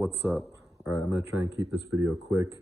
What's up? All right, I'm gonna try and keep this video quick.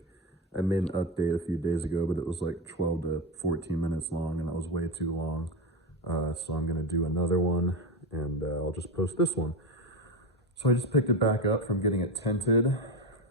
I made an update a few days ago, but it was like 12 to 14 minutes long, and that was way too long. So I'm gonna do another one, and I'll just post this one. So I just picked it back up from getting it tinted.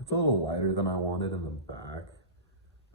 It's a little lighter than I wanted in the back.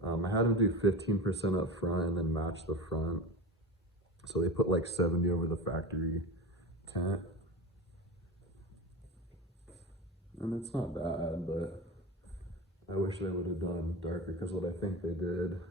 I had them do 15% up front and then match the front. So they put like 70 over the factory tint. And it's not bad, but I wish they would have done darker, because what I think they did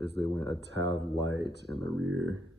is they went a tad light in the rear.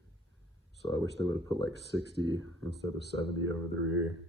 So I wish they would have put like 60 instead of 70 over the rear.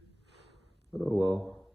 But oh well,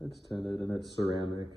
it's tinted and it's ceramic,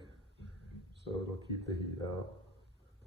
so it'll keep the heat out.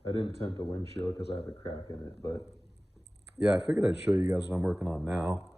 I didn't tint the windshield because I have a crack in it, but yeah, I figured I'd show you guys what I'm working on now.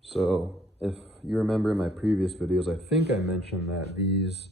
So if you remember in my previous videos, I think I mentioned that these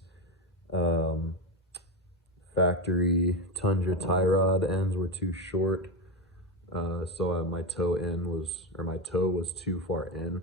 factory Tundra tie rod ends were too short. So my toe was too far in.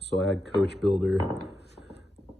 So I had Coach Builder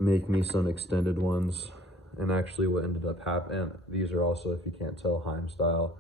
make me some extended ones. And actually what ended up happening, these are also, if you can't tell, Heim style.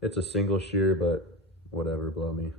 It's a single shear, but whatever, blow me.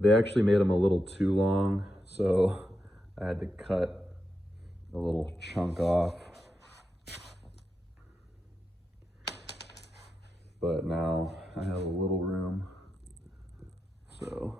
They actually made them a little too long, so I had to cut a little chunk off. But now I have a little room. So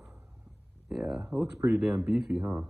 yeah, it looks pretty damn beefy, huh?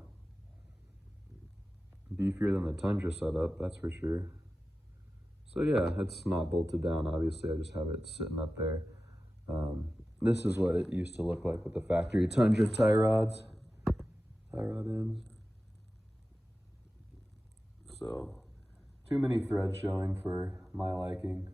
Beefier than the Tundra setup, that's for sure. So yeah, it's not bolted down, obviously. I just have it sitting up there. This is what it used to look like with the factory Tundra tie rod ends. So, too many threads showing for my liking.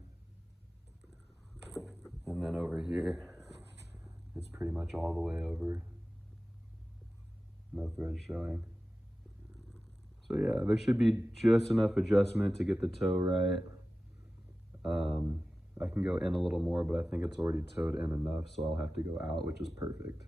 And then over here, it's pretty much all the way over. No threads showing. So yeah, there should be just enough adjustment to get the toe right. I can go in a little more, but I think it's already towed in enough, so I'll have to go out, which is perfect.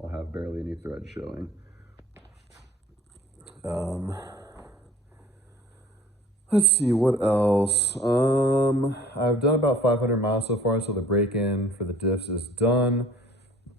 I'll have barely any thread showing. Let's see, what else? I've done about 500 miles so far, so the break-in for the diffs is done.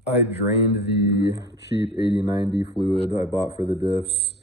I drained the cheap 80/90 fluid I bought for the diffs.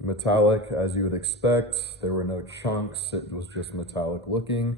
Metallic, as you would expect. There were no chunks, it was just metallic looking,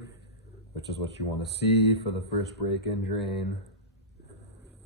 which is what you want to see for the first break-in drain.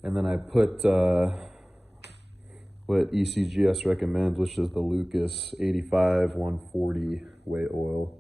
And then I put what ECGS recommends, which is the Lucas 85/140 weight oil.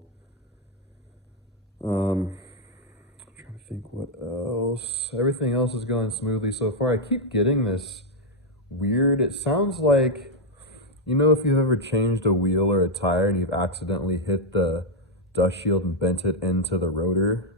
I'm trying to think what else. Everything else is going smoothly so far. I keep getting this weird, it sounds like, you know, if you've ever changed a wheel or a tire and you've accidentally hit the dust shield and bent it into the rotor.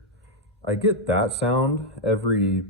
I get that sound every,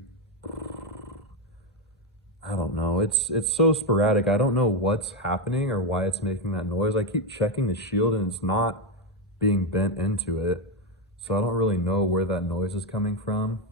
I don't know, it's so sporadic. I don't know what's happening or why it's making that noise. I keep checking the shield and it's not being bent into it. So I don't really know where that noise is coming from.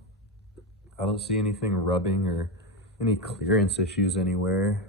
I don't see anything rubbing or any clearance issues anywhere.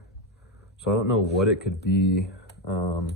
So I don't know what it could be. I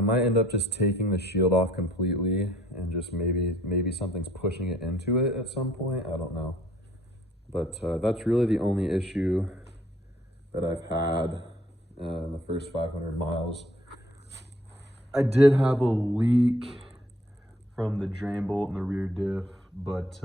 might end up just taking the shield off completely and just maybe something's pushing it into it at some point. I don't know. But that's really the only issue that I've had in the first 500 miles. I did have a leak from the drain bolt in the rear diff, but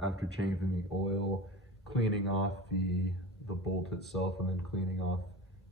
after changing the oil, cleaning off the bolt itself and then cleaning off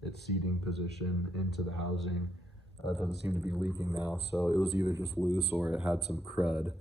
its seating position into the housing, it doesn't seem to be leaking now. So it was either just loose or it had some crud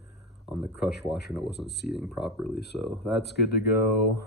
on the crush washer and it wasn't seating properly. So that's good to go.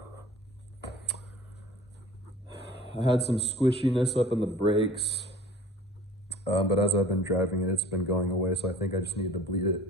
I had some squishiness up in the brakes, but as I've been driving it, it's been going away. So I think I just need to bleed it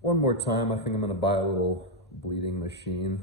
one more time. I think I'm gonna buy a little bleeding machine,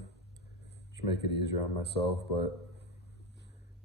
just make it easier on myself. But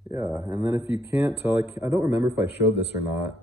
yeah, and then if you can't tell, I don't remember if I showed this or not.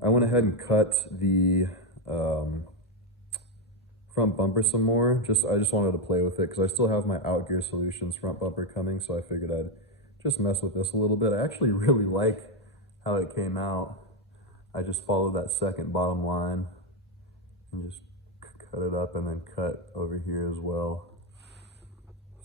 I went ahead and cut the front bumper some more. I just wanted to play with it because I still have my Outgear Solutions front bumper coming, so I figured I'd just mess with this a little bit. I actually really like how it came out. I just followed that second bottom line and just cut it up and then cut over here as well.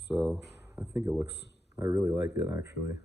So I think it looks, I really like it actually.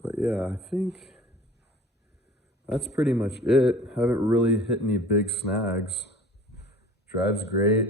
But yeah, I think that's pretty much it. Haven't really hit any big snags. Drives great.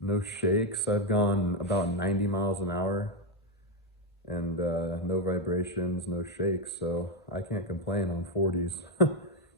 No shakes. I've gone about 90 miles an hour and no vibrations, no shakes. So I can't complain on 40s.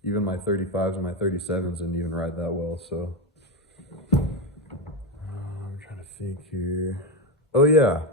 Even my 35s and my 37s didn't even ride that well. So I'm trying to think here. Oh yeah.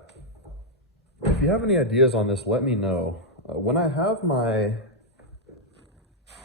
If you have any ideas on this, let me know. When I have my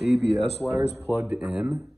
ABS wires plugged in,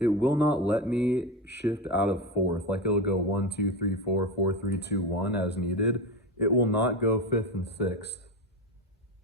it will not let me shift out of fourth. Like it'll go 1, 2, 3, 4, 4, 3, 2, 1 as needed. It will not go fifth and sixth.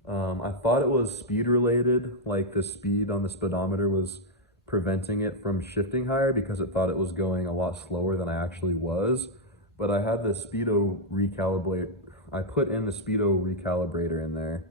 I thought it was speed related, like the speed on the speedometer was preventing it from shifting higher because it thought it was going a lot slower than I actually was. But I had the speedo recalibrate. I put in the speedo recalibrator in there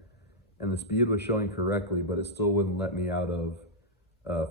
and the speed was showing correctly, but it still wouldn't let me out of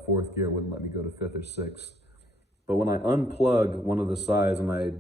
fourth gear, wouldn't let me go to fifth or sixth. But when I unplug one of the sides and I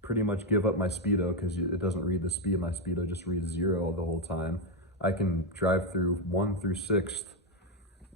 pretty much give up my speedo because it doesn't read the speed, my speedo just reads 0 the whole time, I can drive through 1 through 6th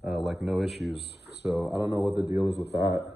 like no issues. So I don't know what the deal is with that.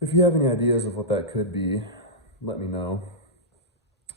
If you have any ideas of what that could be, let me know.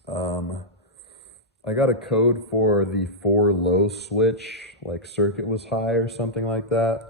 I got a code for the 4 low switch, like circuit was high or something like that.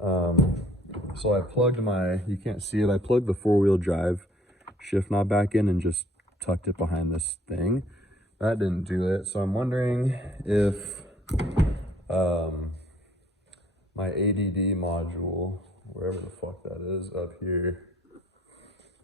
So I plugged you can't see it, I plugged the 4-wheel drive shift knob back in and just tucked it behind this thing. That didn't do it. So I'm wondering if my ADD module, wherever the fuck that is up here,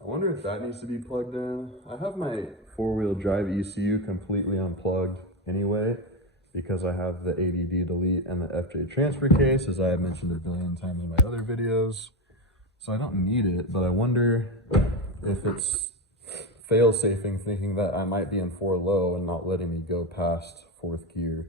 I wonder if that needs to be plugged in. I have my 4-wheel drive ECU completely unplugged anyway because I have the ADD delete and the FJ transfer case, as I have mentioned a billion times in my other videos. So I don't need it, but I wonder if it's fail-safing, thinking that I might be in 4 low and not letting me go past 4th gear.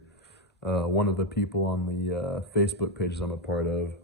One of the people on the Facebook pages I'm a part of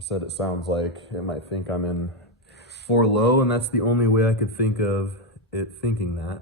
said it sounds like it might think I'm in 4 low, and that's the only way I could think of it thinking that.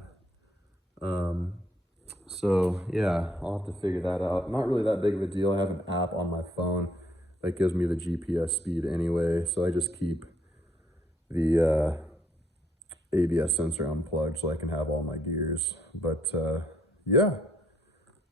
So yeah, I'll have to figure that out. Not really that big of a deal. I have an app on my phone that gives me the GPS speed anyway, so I just keep the ABS sensor unplugged so I can have all my gears. But yeah,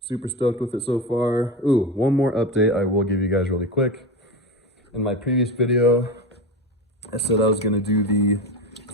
super stoked with it so far. Ooh, one more update I will give you guys really quick. In my previous video, I said I was gonna do the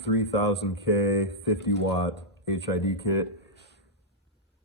3000K 50 watt HID kit.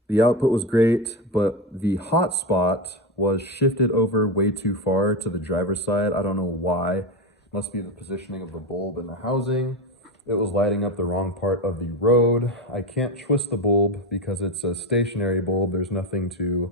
The output was great, but the hotspot was shifted over way too far to the driver's side. I don't know why. Must be the positioning of the bulb in the housing. It was lighting up the wrong part of the road. I can't twist the bulb because it's a stationary bulb. There's nothing to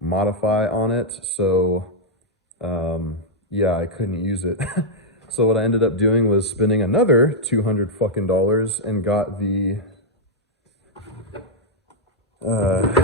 modify on it. So yeah, I couldn't use it. So what I ended up doing was spending another $200 fucking and got the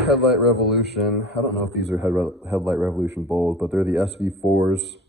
Headlight Revolution. I don't know if these are Headlight Revolution bulbs, but they're the SV4s,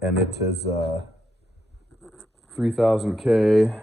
and it is 3000K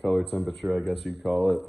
color temperature, I guess you'd call it,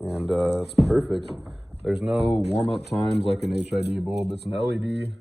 and it's perfect. There's no warm-up times like an HID bulb. It's an LED,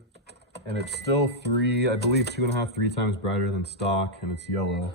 and it's still I believe 2.5, 3 times brighter than stock, and it's yellow,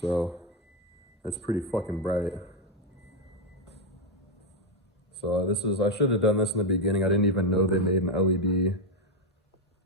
so it's pretty fucking bright. So I should have done this in the beginning. I didn't even know they made an LED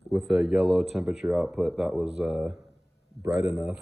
with a yellow temperature output that was bright enough.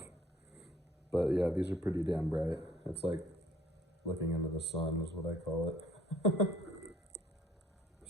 But yeah, these are pretty damn bright. It's like looking into the sun is what I call it.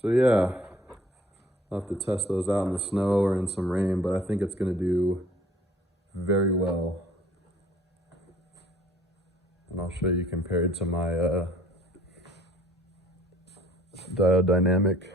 So yeah, I'll have to test those out in the snow or in some rain, but I think it's gonna do very well. And I'll show you compared to my Diode Dynamic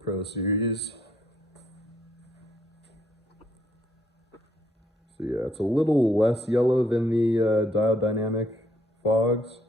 Pro Series. So yeah, it's a little less yellow than the Diode Dynamic fogs,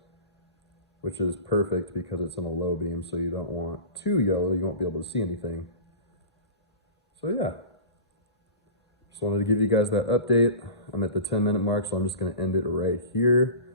which is perfect because it's in a low beam, so you don't want too yellow, you won't be able to see anything. So yeah, just wanted to give you guys that update. I'm at the 10-minute mark, so I'm just gonna end it right here.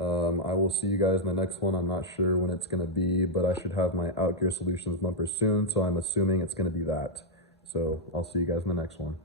I will see you guys in the next one. I'm not sure when it's gonna be, but I should have my Outgear Solutions bumper soon, so I'm assuming it's gonna be that. So I'll see you guys in the next one.